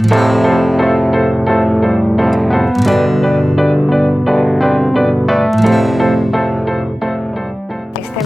Este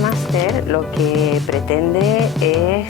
máster lo que pretende es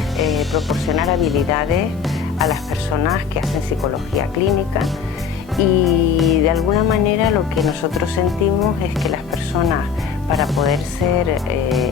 proporcionar habilidades a las personas que hacen psicología clínica, y de alguna manera lo que nosotros sentimos es que las personas, para poder ser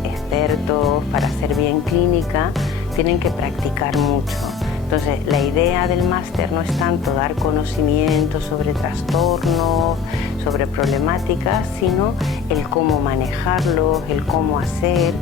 expertos, para hacer bien clínica, tienen que practicar mucho. Entonces, la idea del máster no es tanto dar conocimiento sobre trastornos, sobre problemáticas, sino el cómo manejarlos, el cómo hacer,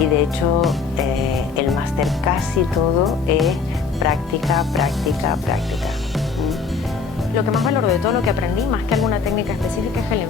y de hecho el máster casi todo es práctica, práctica, práctica. Lo que más valoro de todo lo que aprendí, más que alguna técnica específica, es el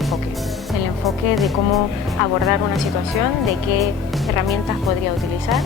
enfoque de cómo abordar una situación, de qué herramientas podría utilizar,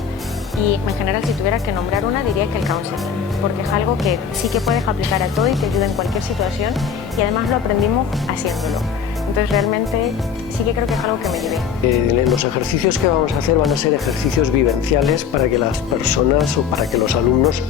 y en general, si tuviera que nombrar una, diría que el counseling, porque es algo que sí que puedes aplicar a todo y te ayuda en cualquier situación, y además lo aprendimos haciéndolo. Entonces realmente sí que creo que es algo que me llevé. Los ejercicios que vamos a hacer van a ser ejercicios vivenciales para que las personas o para que los alumnos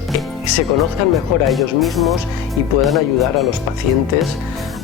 se conozcan mejor a ellos mismos y puedan ayudar a los pacientes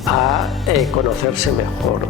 a conocerse mejor.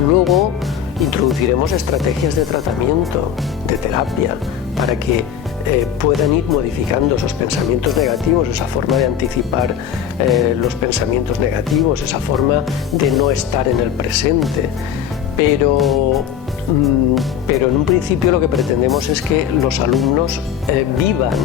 Luego introduciremos estrategias de tratamiento, de terapia, para que puedan ir modificando esos pensamientos negativos, esa forma de anticipar los pensamientos negativos, esa forma de no estar en el presente. Pero en un principio lo que pretendemos es que los alumnos vivan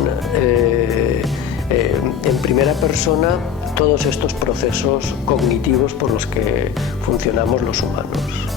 en primera persona todos estos procesos cognitivos por los que funcionamos los humanos.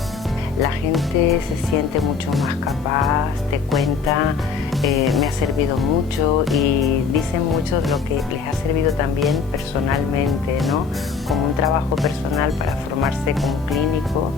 La gente se siente mucho más capaz, te cuenta, me ha servido mucho, y dicen muchos lo que les ha servido también personalmente, ¿no? Como un trabajo personal para formarse como clínico,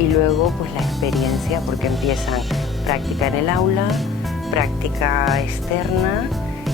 y luego pues la experiencia, porque empiezan práctica en el aula, práctica externa,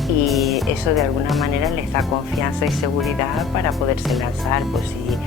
y eso de alguna manera les da confianza y seguridad para poderse lanzar, pues si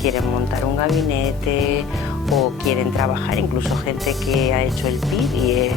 quieren montar un gabinete o quieren trabajar, incluso gente que ha hecho el PIB y es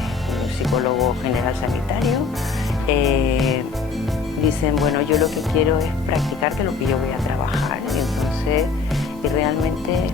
psicólogo general sanitario, dicen, bueno, yo lo que quiero es practicar de lo que yo voy a trabajar, y realmente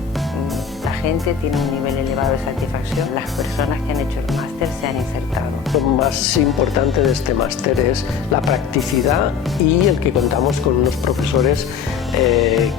la gente tiene un nivel elevado de satisfacción. Las personas que han hecho el máster se han insertado. Lo más importante de este máster es la practicidad y el que contamos con unos profesores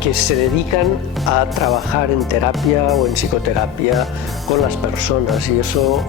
que se dedican a trabajar en terapia o en psicoterapia con las personas, y eso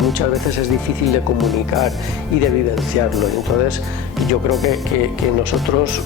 muchas veces es difícil de comunicar y de vivenciarlo. Y entonces yo creo que nosotros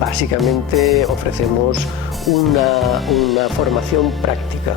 básicamente ofrecemos una formación práctica.